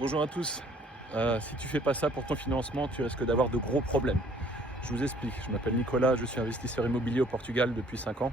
Bonjour à tous. Si tu fais pas ça pour ton financement, tu risques d'avoir de gros problèmes. Je vous explique. Je m'appelle Nicolas, je suis investisseur immobilier au Portugal depuis 5 ans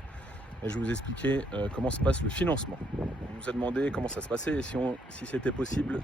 et je vais vous expliquer comment se passe le financement. On nous a demandé comment ça se passait et si c'était possible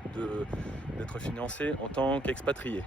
d'être financé en tant qu'expatrié.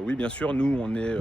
Oui, bien sûr, nous on est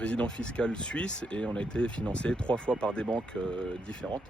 résident fiscal suisse et on a été financé 3 fois par des banques différentes.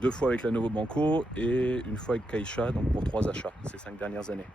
2 fois avec la Novo Banco et 1 fois avec Caixa, donc pour 3 achats ces 5 dernières années.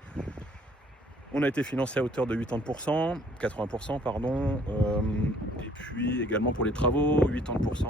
On a été financé à hauteur de 80%, 80% pardon, et puis également pour les travaux, 80%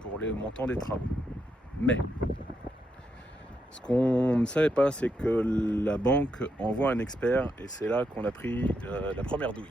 pour les montants des travaux. Mais ce qu'on ne savait pas, c'est que la banque envoie un expert et c'est là qu'on a pris la première douille.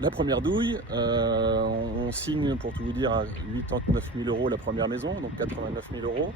La première douille, on signe, pour tout vous dire, à 89 000 € la première maison, donc 89 000 €.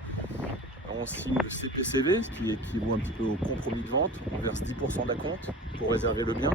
On signe le CPCV, ce qui équivaut un petit peu au compromis de vente. On verse 10% d'acompte pour réserver le bien.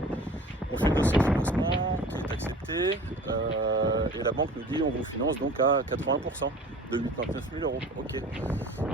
On fait le dossier de financement qui est accepté et la banque nous dit on vous finance donc à 80% de 89 000 €. Ok.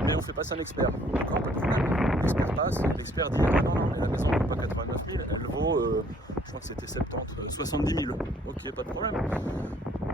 Mais on fait passer un expert. D'accord, pas de problème. L'expert passe, l'expert dit ah non, mais la maison ne vaut pas 89 000, elle vaut, je crois que c'était 70 000. Ok, pas de problème.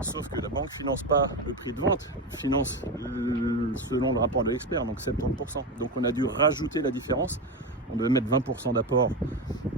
Sauf que la banque ne finance pas le prix de vente, finance selon le rapport de l'expert, donc 70%. Donc on a dû rajouter la différence. On devait mettre 20% d'apport,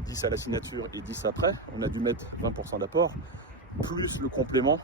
10 à la signature et 10 après. On a dû mettre 20% d'apport, plus le complément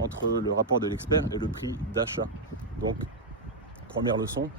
entre le rapport de l'expert et le prix d'achat. Donc, première leçon,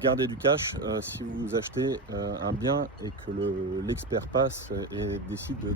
gardez du cash si vous achetez un bien et que l'expert passe et décide de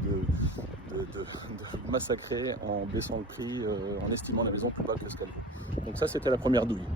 massacrer en baissant le prix, en estimant la maison plus bas que ce qu'elle vaut. Donc ça, c'était la première douille.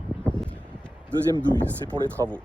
Deuxième douille, c'est pour les travaux.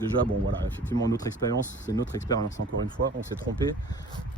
Déjà, bon voilà, effectivement, notre expérience, c'est notre expérience encore une fois, on s'est trompé.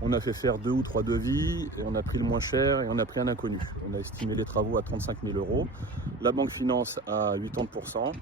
On a fait faire 2 ou 3 devis et on a pris le moins cher et on a pris un inconnu. On a estimé les travaux à 35 000 €. La banque finance à 80%.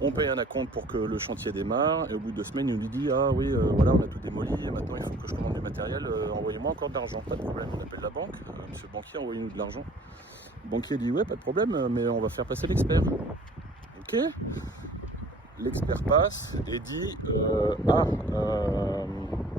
On paye un acompte pour que le chantier démarre et au bout de 2 semaines, il nous dit ah oui, voilà, on a tout démoli et maintenant il faut que je commande du matériel, envoyez-moi encore de l'argent. Pas de problème, on appelle la banque, monsieur le banquier, envoyez-nous de l'argent. Le banquier dit ouais, pas de problème, mais on va faire passer l'expert. Ok. L'expert passe et dit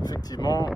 effectivement,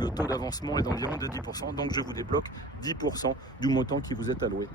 le taux d'avancement est d'environ de 10%, donc je vous débloque 10% du montant qui vous est alloué.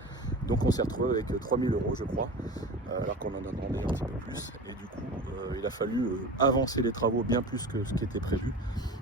Donc on s'est retrouvé avec 3 000 € je crois, alors qu'on en a demandé un petit peu plus. Et du coup, il a fallu avancer les travaux bien plus que ce qui était prévu.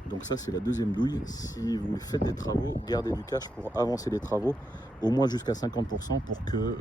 Donc ça, c'est la deuxième douille. Si vous faites des travaux, gardez du cash pour avancer les travaux, au moins jusqu'à 50% pour que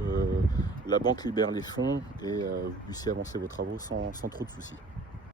la banque libère les fonds et vous puissiez avancer vos travaux sans trop de soucis.